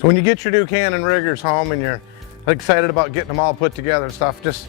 So when you get your new Cannon riggers home and you're excited about getting them all put together and stuff, just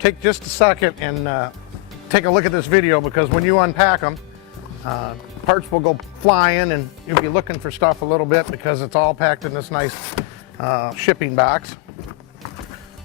take just a second and take a look at this video, because when you unpack them, parts will go flying and you'll be looking for stuff a little bit because it's all packed in this nice shipping box.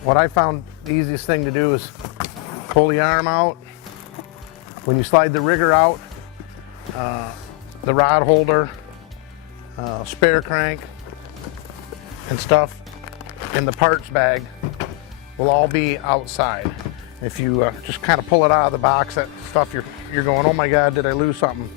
What I found the easiest thing to do is pull the arm out. When you slide the rigger out, the rod holder, spare crank, and stuff in the parts bag will all be outside. If you just kind of pull it out of the box, that stuff you're going, oh my God, did I lose something?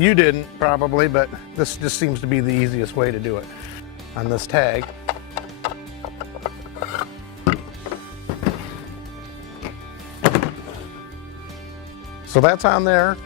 You didn't probably, but this just seems to be the easiest way to do it. On this tag, so that's on there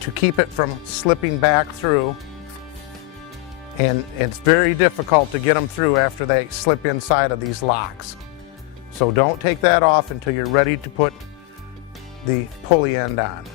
to keep it from slipping back through, and it's very difficult to get them through after they slip inside of these locks. So don't take that off until you're ready to put the pulley end on.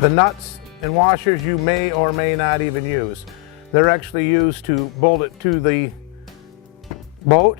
The nuts and washers you may or may not even use. They're actually used to bolt it to the boat.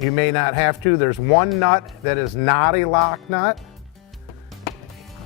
You may not have to. There's one nut that is not a lock nut,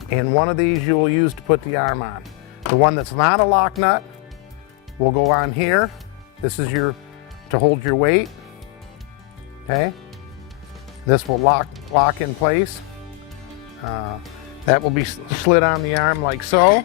and one of these you will use to put the arm on. The one that's not a lock nut will go on here. This is to hold your weight. Okay, this will lock in place. That will be slid on the arm like so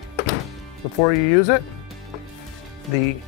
before you use it. The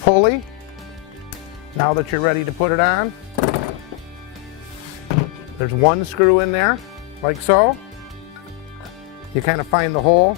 pulley, now that you're ready to put it on, there's one screw in there like so. You kind of find the hole,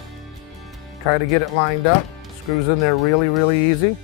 try to get it lined up. Screws in there really, really easy.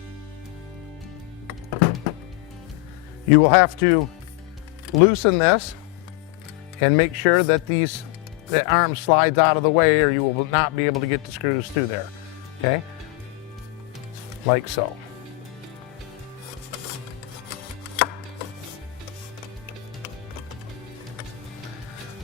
You will have to loosen this and make sure that the arm slides out of the way, or you will not be able to get the screws through there. Okay? Like so.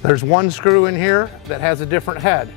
There's one screw in here that has a different head.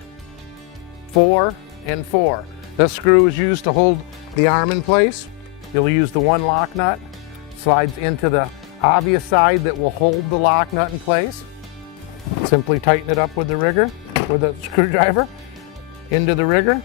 4 and 4. This screw is used to hold the arm in place. You'll use the one lock nut. Slides into the obvious side that will hold the lock nut in place. Simply tighten it up with the rigger, with a screwdriver, into the rigger.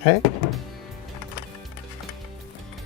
Okay.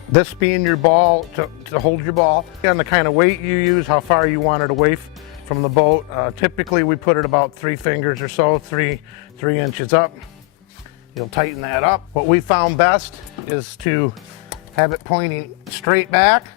This being your ball, to hold your ball, and the kind of weight you use, how far you want it away from the boat. Typically we put it about 3 fingers or so, 3 inches up. You'll tighten that up. What we found best is to have it pointing straight back,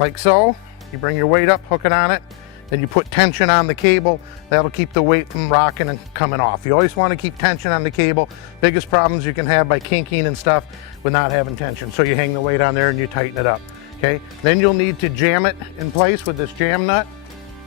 like so. You bring your weight up, hook it on it, then you put tension on the cable. That'll keep the weight from rocking and coming off. You always want to keep tension on the cable. Biggest problems you can have by kinking and stuff with not having tension. So you hang the weight on there and you tighten it up. Okay. Then you'll need to jam it in place with this jam nut.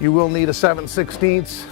You will need a 7/16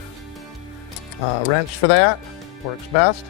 wrench for that. Works best.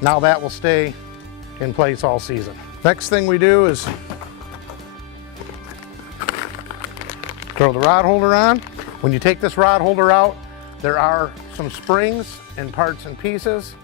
Now that will stay in place all season. Next thing we do is throw the rod holder on. When you take this rod holder out, there are some springs and parts and pieces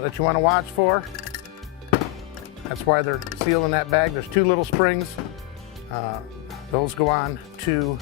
that you want to watch for. That's why they're sealed in that bag. There's 2 little springs. Those go on to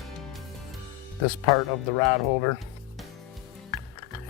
this part of the rod holder,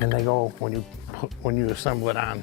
and they go when you assemble it on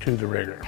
to the rigger.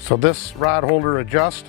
So this rod holder adjusts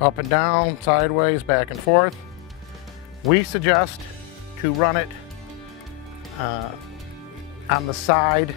up and down, sideways, back and forth. We suggest to run it on the side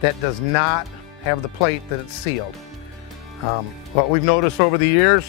that does not have the plate that it's sealed. What we've noticed over the years,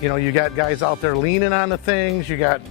you know, you got guys out there leaning on the things, you got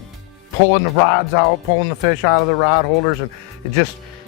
pulling the rods out, pulling the fish out of the rod holders, and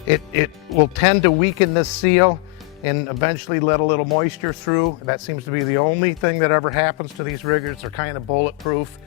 it will tend to weaken this seal and eventually let a little moisture through. That seems to be the only thing that ever happens to these riggers. They're kind of bulletproof.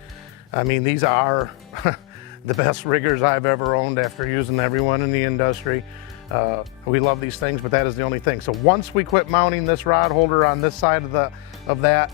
I mean, these are the best riggers I've ever owned after using everyone in the industry. We love these things, but that is the only thing. So once we quit mounting this rod holder on this side of that,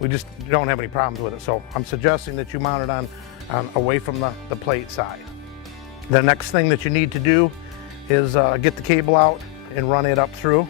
we just don't have any problems with it. So I'm suggesting that you mount it on away from the plate side. The next thing that you need to do is get the cable out and run it up through.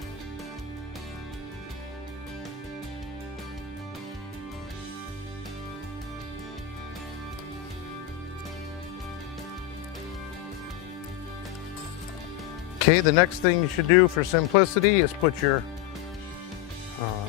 Okay, the next thing you should do for simplicity is put your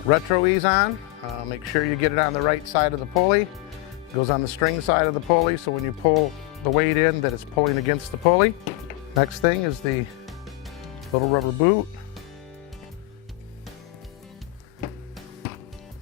retro ease on. Make sure you get it on the right side of the pulley. It goes on the string side of the pulley, so when you pull the weight in, that it's pulling against the pulley. Next thing is the little rubber boot.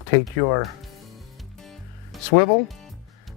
Take your swivel,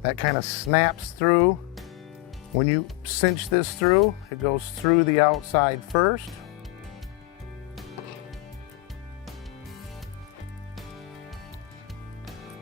that kind of snaps through. When you cinch this through, it goes through the outside first.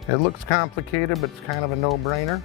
It looks complicated, but it's kind of a no-brainer.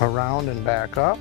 Around and back up.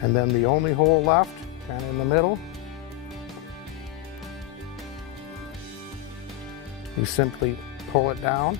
And then the only hole left, kind of in the middle, you simply pull it down.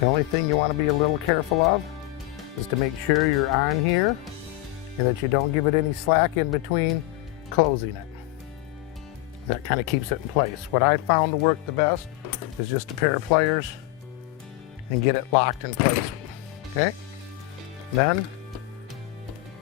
The only thing you want to be a little careful of is to make sure you're on here and that you don't give it any slack in between closing it. That kind of keeps it in place. What I found to work the best is just a pair of pliers and get it locked in place. Okay? Then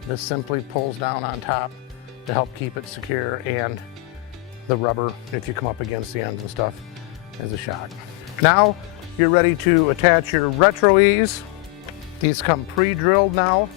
this simply pulls down on top to help keep it secure, and the rubber, if you come up against the ends and stuff, is a shock. Now you're ready to attach your retro ease. These come pre-drilled now,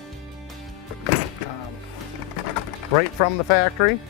right from the factory,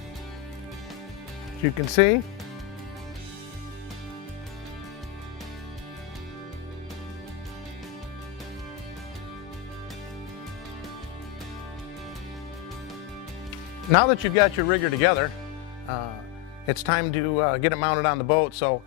as you can see. Now that you've got your rigger together, it's time to get it mounted on the boat. So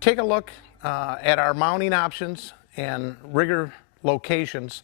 take a look at our mounting options and rigger locations.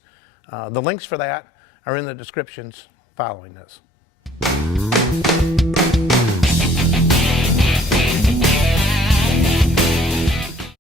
The links for that are in the descriptions following this.